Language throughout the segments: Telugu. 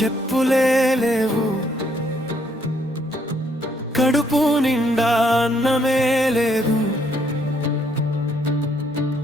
చెప్పులే లేవు, కడుపు నిండా అన్నమే లేదు.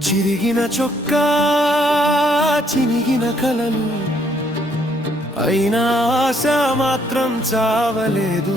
చిరిగిన చొక్కా, చినిగిన కలలు, అయినా ఆశ మాత్రం చావలేదు.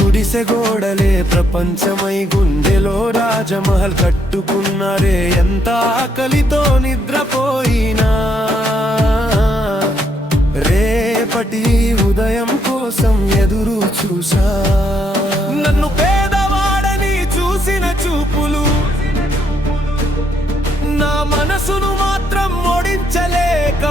గుడిసె గోడలే ప్రపంచమై గుండెలో రాజమహల్ కట్టుకున్నారే. ఎంత ఆకలితో నిద్రపోయినా రేపటి ఉదయం కోసం ఎదురు చూసా. నన్ను పేదవాడని చూసిన చూపులు నా మనసును మాత్రం ఓడించలేకపోయాయి.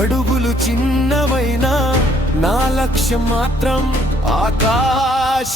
అడుగులు చిన్నవైనా నా లక్ష్యం మాత్రం ఆకాశమైంది.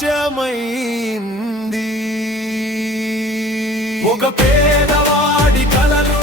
ఒక పేదవాడి కలలు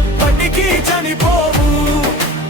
ఎప్పటికీ చనిపోవు.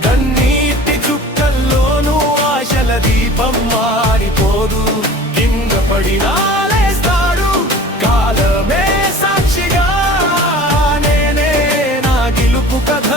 కన్నీటి చుక్కల్లోనూ ఆశల దీపం మారిపోదు. కింద పడినా లేస్తాడు కాలమే సాక్షిగా. నేనే నా గెలుపు కథ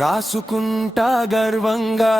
రాసుకుంటా గర్వంగా.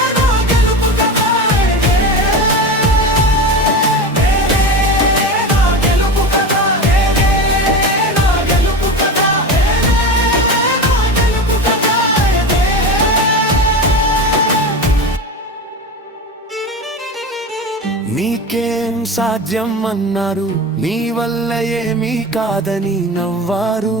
నీకేం సాధ్యం అన్నారు, నీ వల్ల ఏమీ కాదని నవ్వారు.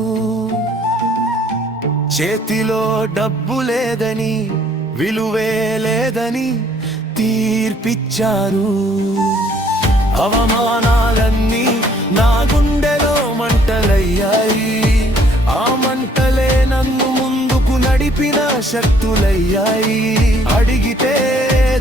చేతిలో డబ్బు లేదని, విలువే లేదని తీర్పిచ్చారు. అవమానాలన్నీ నా గుండెలో మంటలయ్యాయి. ఆ మంటలే నన్ను ముందుకు నడిపిన శక్తులయ్యాయి. అడిగితే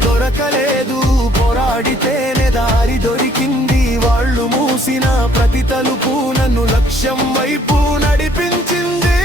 దొరకలేదు, పోరాడితేనే దారి దొరికింది. వాళ్ళు మూసిన ప్రతి తలుపు నన్ను లక్ష్యం వైపు నడిపించింది.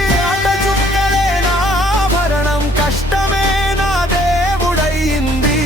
చుక్కలే నా భరణం, కష్టమే నా దేవుడయింది.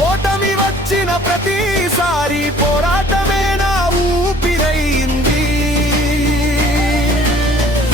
ఓటమి వచ్చిన ప్రతిసారి పోరాటమే నా ఊపిరయింది.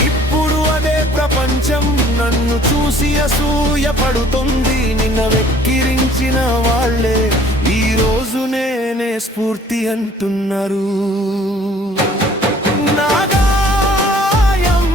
ఇప్పుడు అదే ప్రపంచం నన్ను చూసి అసూయ పడుతుంది. నిన్న వెక్కిరించిన వాళ్ళే ఈ రోజు నేనే స్ఫూర్తి అంటున్నారు. నా గాయం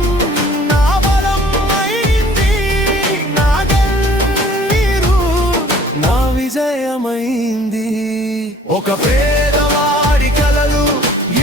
నా బలం అయింది, నా కన్నీరు నా విజయమైంది. ఒక పేదవాడి కలలు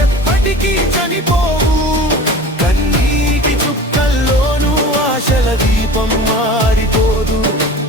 ఎప్పటికీ చనిపోవు. కన్నీటి చుక్కల్లోనూ ఆశల దీపం మారిపోదు.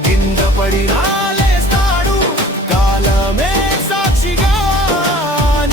కింద పడినా లేస్తాడు కాలమే సాక్షిగా.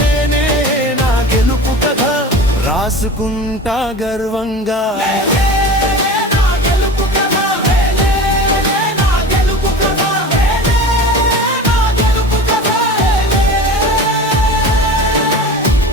నేనే నా గెలుపు కథ రాసుకుంటా గర్వంగా.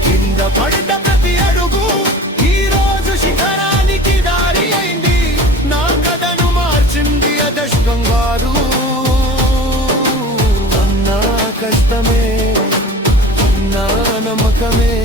కింద పడిన ప్రతి అడుగు ఈ రోజు శిఖరానికి దారి అయింది. నా కథను మార్చింది అదృష్టం కాదు. అన్నా కష్టమే, అన్నా నమ్మకమే.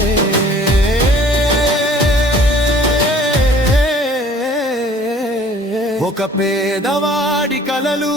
ఒక పేదవాడి కలలు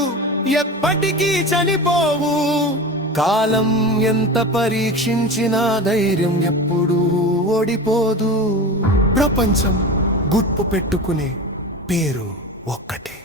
ఎప్పటికీ చనిపోవు. కాలం ఎంత పరీక్షించినా ధైర్యం ఎప్పుడూ ఓడిపోదు. ప్రపంచం గుర్తు పెట్టుకునే పేరు ఒక్కటే.